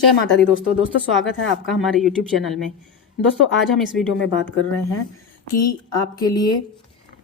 जय माता दी दोस्तों स्वागत है आपका हमारे YouTube चैनल में। दोस्तों आज हम इस वीडियो में बात कर रहे हैं कि आपके लिए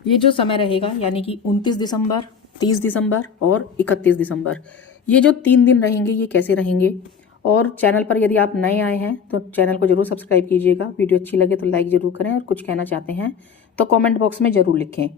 ये जो समय रहेगा यानी कि 29 दिसंबर, 30 दिसंबर और 31 दिसंबर, ये जो 3 दिन रहेंगे ये कैसे रहेंगे। और चैनल पर यदि आप नए आए हैं तो चैनल को जरूर सब्सक्राइब कीजिएगा। वीडियो अच्छी लगे तो लाइक ज़रूर करें और कुछ कहना चाहते हैं तो कॉमेंट बॉक्स में ज़रूर लिखें।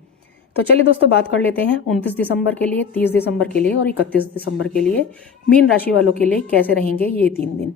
तो चलिए दोस्तों बात कर लेते हैं 29 दिसंबर के लिए, 30 दिसंबर के लिए और 31 दिसंबर के लिए मीन राशि वालों के लिए कैसे रहेंगे ये 3 दिन।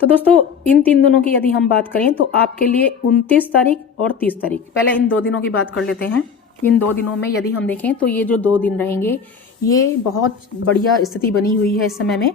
तो दोस्तों इन 3 दिनों की यदि हम बात करें तो आपके लिए 29 तारीख और 30 तारीख, पहले इन 2 दिनों की बात कर लेते हैं। इन 2 दिनों में यदि हम देखें तो ये जो 2 दिन रहेंगे ये बहुत बढ़िया स्थिति बनी हुई है इस समय में,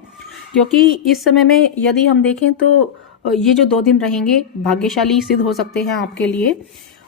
क्योंकि इस समय में यदि हम देखें तो ये जो 2 दिन रहेंगे भाग्यशाली सिद्ध हो सकते हैं आपके लिए।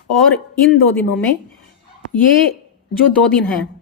और इन 2 दिनों में ये जो 2 दिन हैं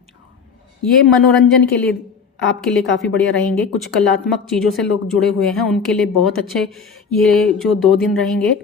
ये मनोरंजन के लिए आपके लिए काफ़ी बढ़िया रहेंगे। कुछ कलात्मक चीज़ों से लोग जुड़े हुए हैं उनके लिए बहुत अच्छे ये जो 2 दिन रहेंगे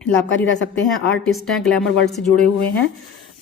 लाभकारी रह सकते हैं। आर्टिस्ट हैं, ग्लैमर वर्ल्ड से जुड़े हुए हैं,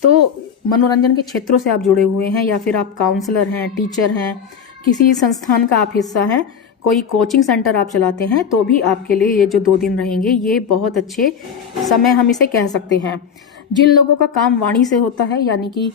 तो मनोरंजन के क्षेत्रों से आप जुड़े हुए हैं या फिर आप काउंसलर हैं, टीचर हैं, किसी संस्थान का आप हिस्सा हैं, कोई कोचिंग सेंटर आप चलाते हैं, तो भी आपके लिए ये जो 2 दिन रहेंगे ये बहुत अच्छे समय हम इसे कह सकते हैं। जिन लोगों का काम वाणी से होता है यानी कि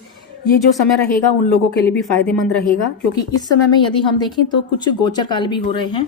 ये जो समय रहेगा उन लोगों के लिए भी फायदेमंद रहेगा, क्योंकि इस समय में यदि हम देखें तो कुछ गोचर काल भी हो रहे हैं।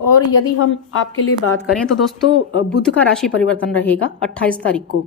और यदि हम आपके लिए बात करें तो दोस्तों बुध का राशि परिवर्तन रहेगा 28 तारीख को।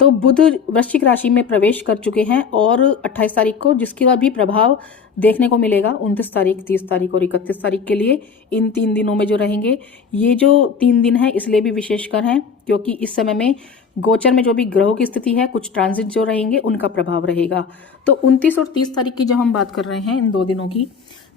तो बुध वृश्चिक राशि में प्रवेश कर चुके हैं और 28 तारीख को जिसका भी प्रभाव देखने को मिलेगा 29 तारीख, 30 तारीख और 31 तारीख के लिए। इन 3 दिनों में जो रहेंगे ये जो 3 दिन है इसलिए भी विशेषकर हैं क्योंकि इस समय में गोचर में जो भी ग्रहों की स्थिति है, कुछ ट्रांजिट जो रहेंगे उनका प्रभाव रहेगा। तो 29 और 30 तारीख की जब हम बात कर रहे हैं इन 2 दिनों की,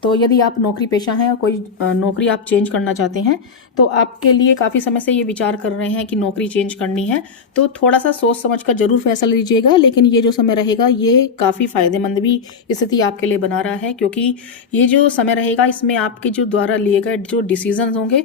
तो यदि आप नौकरी पेशा हैं और कोई नौकरी आप चेंज करना चाहते हैं तो आपके लिए काफ़ी समय से ये विचार कर रहे हैं कि नौकरी चेंज करनी है, तो थोड़ा सा सोच समझ कर जरूर फैसला लीजिएगा। लेकिन ये जो समय रहेगा ये काफ़ी फायदेमंद भी स्थिति आपके लिए बना रहा है, क्योंकि ये जो समय रहेगा इसमें आपके जो द्वारा लिए गए जो डिसीजन होंगे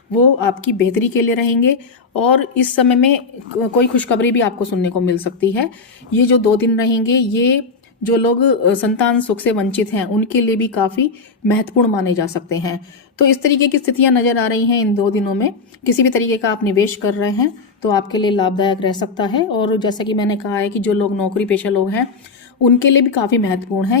वो आपकी बेहतरी के लिए रहेंगे। और इस समय में कोई खुशखबरी भी आपको सुनने को मिल सकती है। ये जो 2 दिन रहेंगे ये जो लोग संतान सुख से वंचित हैं उनके लिए भी काफ़ी महत्वपूर्ण माने जा सकते हैं। तो इस तरीके की स्थितियां नजर आ रही हैं इन 2 दिनों में। किसी भी तरीके का आप निवेश कर रहे हैं तो आपके लिए लाभदायक रह सकता है। और जैसा कि मैंने कहा है कि जो लोग नौकरी पेशा लोग हैं उनके लिए भी काफ़ी महत्वपूर्ण है,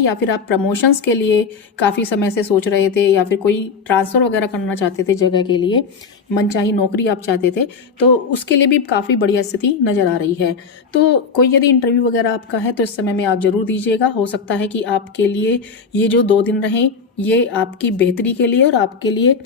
या फिर आप प्रमोशंस के लिए काफ़ी समय से सोच रहे थे या फिर कोई ट्रांसफ़र वगैरह करना चाहते थे जगह के लिए, मनचाही नौकरी आप चाहते थे, तो उसके लिए भी काफ़ी बढ़िया स्थिति नज़र आ रही है। तो कोई यदि इंटरव्यू वगैरह आपका है तो इस समय में आप ज़रूर दीजिएगा। हो सकता है कि आपके लिए ये जो 2 दिन रहें ये आपकी बेहतरी के लिए और आपके लिए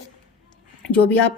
जो भी आप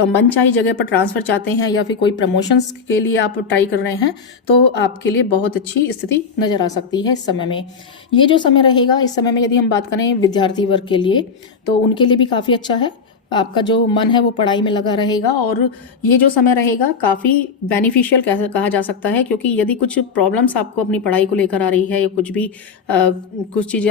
मनचाही जगह पर ट्रांसफ़र चाहते हैं या फिर कोई प्रमोशंस के लिए आप ट्राई कर रहे हैं तो आपके लिए बहुत अच्छी स्थिति नज़र आ सकती है इस समय में। ये जो समय रहेगा इस समय में यदि हम बात करें विद्यार्थी वर्ग के लिए तो उनके लिए भी काफ़ी अच्छा है। आपका जो मन है वो पढ़ाई में लगा रहेगा और ये जो समय रहेगा काफ़ी बेनिफिशियल कहा जा सकता है, क्योंकि यदि कुछ प्रॉब्लम्स आपको अपनी पढ़ाई को लेकर आ रही है या कुछ भी कुछ चीज़ें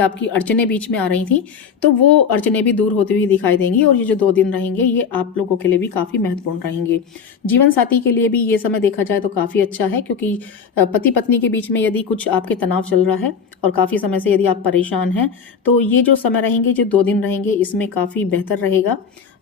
आपकी अड़चने बीच में आ रही थी तो वो अड़चने भी दूर होती हुई दिखाई देंगी। और ये जो 2 दिन रहेंगे ये आप लोगों के लिए भी काफ़ी महत्वपूर्ण रहेंगे। जीवन साथी के लिए भी ये समय देखा जाए तो काफ़ी अच्छा है, क्योंकि पति पत्नी के बीच में यदि कुछ आपके तनाव चल रहा है और काफ़ी समय से यदि आप परेशान हैं तो ये जो समय रहेंगे, जो 2 दिन रहेंगे, इसमें काफ़ी बेहतर रहेगा।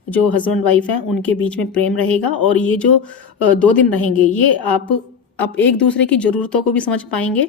जो हस्बैंड वाइफ हैं उनके बीच में प्रेम रहेगा और ये जो 2 दिन रहेंगे ये आप एक दूसरे की ज़रूरतों को भी समझ पाएंगे।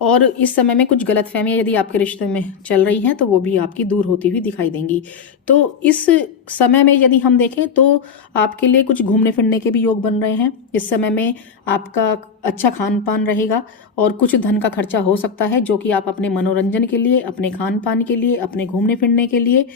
और इस समय में कुछ गलतफहमियां यदि आपके रिश्ते में चल रही हैं तो वो भी आपकी दूर होती हुई दिखाई देंगी। तो इस समय में यदि हम देखें तो आपके लिए कुछ घूमने फिरने के भी योग बन रहे हैं। इस समय में आपका अच्छा खान पान रहेगा और कुछ धन का खर्चा हो सकता है जो कि आप अपने मनोरंजन के लिए, अपने खान पान के लिए, अपने घूमने फिरने के लिए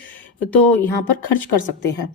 तो यहाँ पर खर्च कर सकते हैं।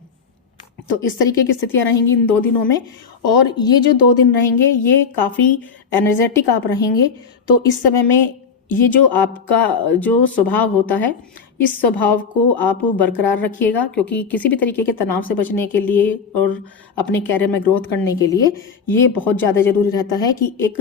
तो इस तरीके की स्थितियां रहेंगी इन 2 दिनों में। और ये जो 2 दिन रहेंगे ये काफ़ी एनर्जेटिक आप रहेंगे। तो इस समय में ये जो आपका जो स्वभाव होता है इस स्वभाव को आप बरकरार रखिएगा, क्योंकि किसी भी तरीके के तनाव से बचने के लिए और अपने कैरियर में ग्रोथ करने के लिए ये बहुत ज़्यादा ज़रूरी रहता है कि एक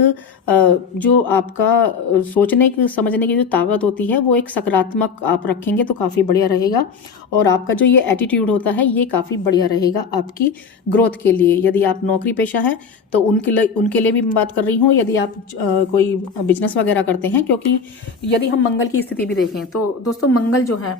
जो आपका सोचने की समझने की जो ताकत होती है वो एक सकारात्मक आप रखेंगे तो काफ़ी बढ़िया रहेगा। और आपका जो ये एटीट्यूड होता है ये काफ़ी बढ़िया रहेगा आपकी ग्रोथ के लिए। यदि आप नौकरी पेशा हैं तो उनके लिए भी मैं बात कर रही हूँ। यदि आप कोई बिजनेस वगैरह करते हैं, क्योंकि यदि हम मंगल की स्थिति भी देखें तो दोस्तों मंगल जो है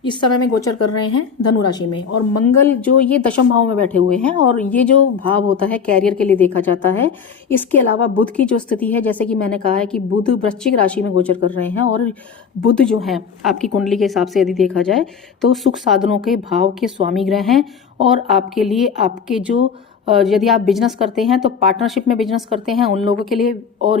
इस समय में गोचर कर रहे हैं धनु राशि में, और मंगल जो ये दशम भाव में बैठे हुए हैं, और ये जो भाव होता है कैरियर के लिए देखा जाता है। इसके अलावा बुध की जो स्थिति है, जैसे कि मैंने कहा है कि बुध वृश्चिक राशि में गोचर कर रहे हैं, और बुध जो है आपकी कुंडली के हिसाब से यदि देखा जाए तो सुख साधनों के भाव के स्वामी ग्रह हैं। और आपके लिए आपके जो यदि आप बिजनेस करते हैं तो पार्टनरशिप में बिजनेस करते हैं उन लोगों के लिए, और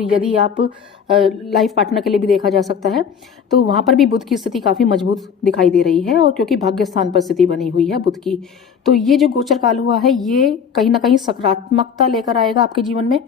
यदि आप लाइफ पार्टनर के लिए भी देखा जा सकता है तो वहाँ पर भी बुध की स्थिति काफ़ी मजबूत दिखाई दे रही है, और क्योंकि भाग्य स्थान पर स्थिति बनी हुई है बुध की, तो ये जो गोचर काल हुआ है ये कहीं ना कहीं सकारात्मकता लेकर आएगा आपके जीवन में।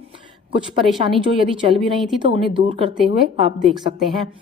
कुछ परेशानी जो यदि चल भी रही थी तो उन्हें दूर करते हुए आप देख सकते हैं।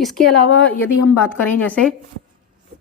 इसके अलावा यदि हम बात करें जैसे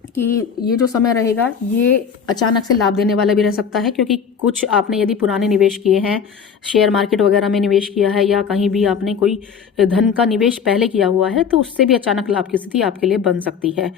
कि ये जो समय रहेगा ये अचानक से लाभ देने वाला भी रह सकता है, क्योंकि कुछ आपने यदि पुराने निवेश किए हैं, शेयर मार्केट वगैरह में निवेश किया है, या कहीं भी आपने कोई धन का निवेश पहले किया हुआ है, तो उससे भी अचानक लाभ की स्थिति आपके लिए बन सकती है।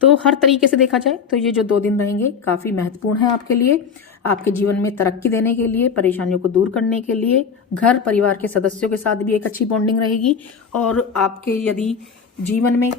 तो हर तरीके से देखा जाए तो ये जो 2 दिन रहेंगे काफ़ी महत्वपूर्ण है आपके लिए, आपके जीवन में तरक्की देने के लिए, परेशानियों को दूर करने के लिए। घर परिवार के सदस्यों के साथ भी एक अच्छी बॉन्डिंग रहेगी, और आपके यदि जीवन में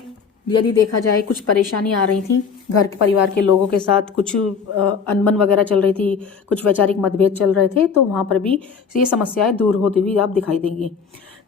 यदि देखा जाए कुछ परेशानी आ रही थी, घर के परिवार के लोगों के साथ कुछ अनबन वगैरह चल रही थी, कुछ वैचारिक मतभेद चल रहे थे, तो वहाँ पर भी ये समस्याएं दूर होती हुई आप दिखाई देंगी।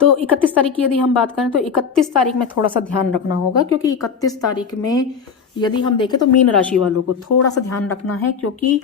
तो 31 तारीख की यदि हम बात करें तो 31 तारीख में थोड़ा सा ध्यान रखना होगा, क्योंकि 31 तारीख में यदि हम देखें तो मीन राशि वालों को थोड़ा सा ध्यान रखना है, क्योंकि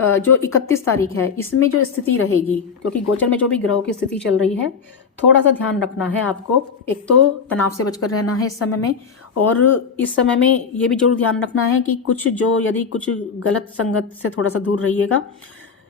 जो 31 तारीख है इसमें जो स्थिति रहेगी, क्योंकि गोचर में जो भी ग्रहों की स्थिति चल रही है, थोड़ा सा ध्यान रखना है आपको। एक तो तनाव से बचकर रहना है इस समय में, और इस समय में ये भी जरूर ध्यान रखना है कि कुछ जो यदि कुछ गलत संगत से थोड़ा सा दूर रहिएगा।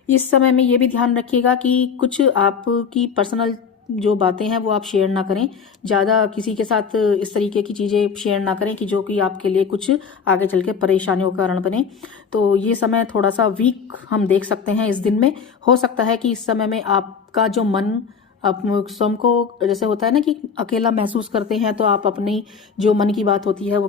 इस समय में ये भी ध्यान रखिएगा कि कुछ आपकी पर्सनल जो बातें हैं वो आप शेयर ना करें, ज़्यादा किसी के साथ इस तरीके की चीज़ें शेयर ना करें कि जो कि आपके लिए कुछ आगे चल के परेशानियों का कारण बने। तो ये समय थोड़ा सा वीक हम देख सकते हैं इस दिन में। हो सकता है कि इस समय में आपका जो मन आप स्वयं को, जैसे होता है ना कि अकेला महसूस करते हैं, तो आप अपनी जो मन की बात होती है वो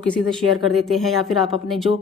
किसी से शेयर कर देते हैं, या फिर आप अपने जो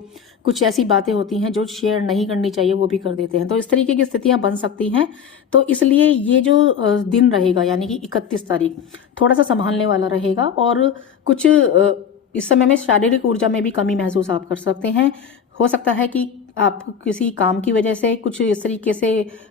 कुछ ऐसी बातें होती हैं जो शेयर नहीं करनी चाहिए वो भी कर देते हैं। तो इस तरीके की स्थितियां बन सकती हैं। तो इसलिए ये जो दिन रहेगा यानी कि 31 तारीख थोड़ा सा संभालने वाला रहेगा, और कुछ इस समय में शारीरिक ऊर्जा में भी कमी महसूस आप कर सकते हैं। हो सकता है कि आप किसी काम की वजह से कुछ इस तरीके से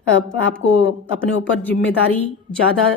आपको अपने ऊपर जिम्मेदारी ज़्यादा,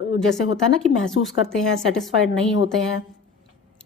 जैसे होता है ना कि महसूस करते हैं, सेटिस्फाइड नहीं होते हैं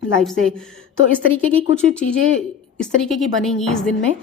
लाइफ से, तो इस तरीके की कुछ चीज़ें इस तरीके की बनेंगी इस दिन में।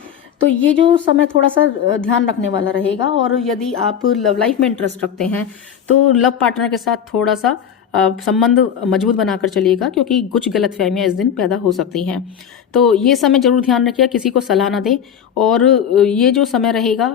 तो ये जो समय थोड़ा सा ध्यान रखने वाला रहेगा। और यदि आप लव लाइफ में इंटरेस्ट रखते हैं तो लव पार्टनर के साथ थोड़ा सा संबंध मजबूत बनाकर चलिएगा, क्योंकि कुछ गलतफहमियां इस दिन पैदा हो सकती हैं। तो ये समय जरूर ध्यान रखिए, किसी को सलाह ना दें। और ये जो समय रहेगा,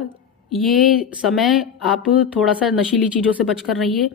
ये समय आप थोड़ा सा नशीली चीज़ों से बचकर रहिए,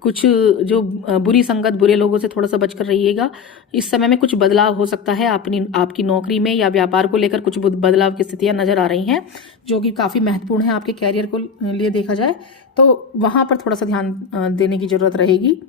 कुछ जो बुरी संगत, बुरे लोगों से थोड़ा सा बचकर रहिएगा। इस समय में कुछ बदलाव हो सकता है आपकी नौकरी में या व्यापार को लेकर कुछ बदलाव की स्थितियां नजर आ रही हैं, जो कि काफ़ी महत्वपूर्ण है आपके कैरियर को लिए देखा जाए, तो वहाँ पर थोड़ा सा ध्यान देने की ज़रूरत रहेगी।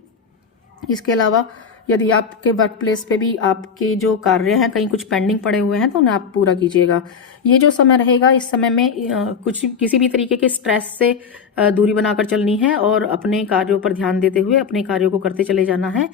इसके अलावा यदि आपके वर्क प्लेस पे भी आपके जो कार्य हैं कहीं कुछ पेंडिंग पड़े हुए हैं तो उन्हें आप पूरा कीजिएगा। ये जो समय रहेगा, इस समय में कुछ किसी भी तरीके के स्ट्रेस से दूरी बनाकर चलनी है, और अपने कार्यों पर ध्यान देते हुए अपने कार्यों को करते चले जाना है।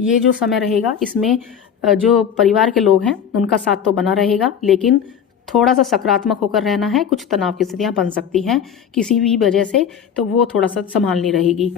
ये जो समय रहेगा इसमें जो परिवार के लोग हैं उनका साथ तो बना रहेगा, लेकिन थोड़ा सा सकारात्मक होकर रहना है। कुछ तनाव की स्थितियां बन सकती हैं किसी भी वजह से, तो वो थोड़ा सा संभालनी रहेगी।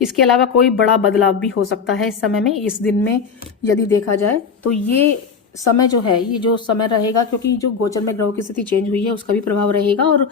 इसके अलावा कोई बड़ा बदलाव भी हो सकता है इस समय में। इस दिन में यदि देखा जाए तो ये समय जो है, ये जो समय रहेगा, क्योंकि जो गोचर में ग्रहों की स्थिति चेंज हुई है उसका भी प्रभाव रहेगा। और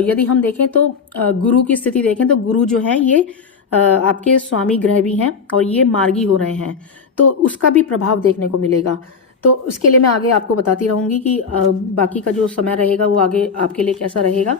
यदि हम देखें तो गुरु की स्थिति देखें तो गुरु जो है ये आपके स्वामी ग्रह भी हैं, और ये मार्गी हो रहे हैं, तो उसका भी प्रभाव देखने को मिलेगा। तो उसके लिए मैं आगे आपको बताती रहूंगी कि बाकी का जो समय रहेगा वो आगे आपके लिए कैसा रहेगा।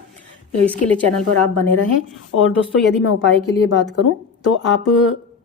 इसके लिए चैनल पर आप बने रहें। और दोस्तों, यदि मैं उपाय के लिए बात करूं तो आप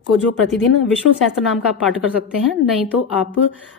को जो प्रतिदिन विष्णु सहस्त्र नाम का पाठ कर सकते हैं, नहीं तो आप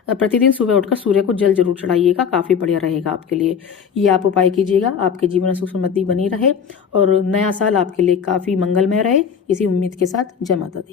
प्रतिदिन सुबह उठकर सूर्य को जल जरूर चढ़ाइएगा, काफ़ी बढ़िया रहेगा आपके लिए। ये आप उपाय कीजिएगा, आपके जीवन में सुख समृद्धि बनी रहे और नया साल आपके लिए काफ़ी मंगलमय रहे। इसी उम्मीद के साथ जय माता दी।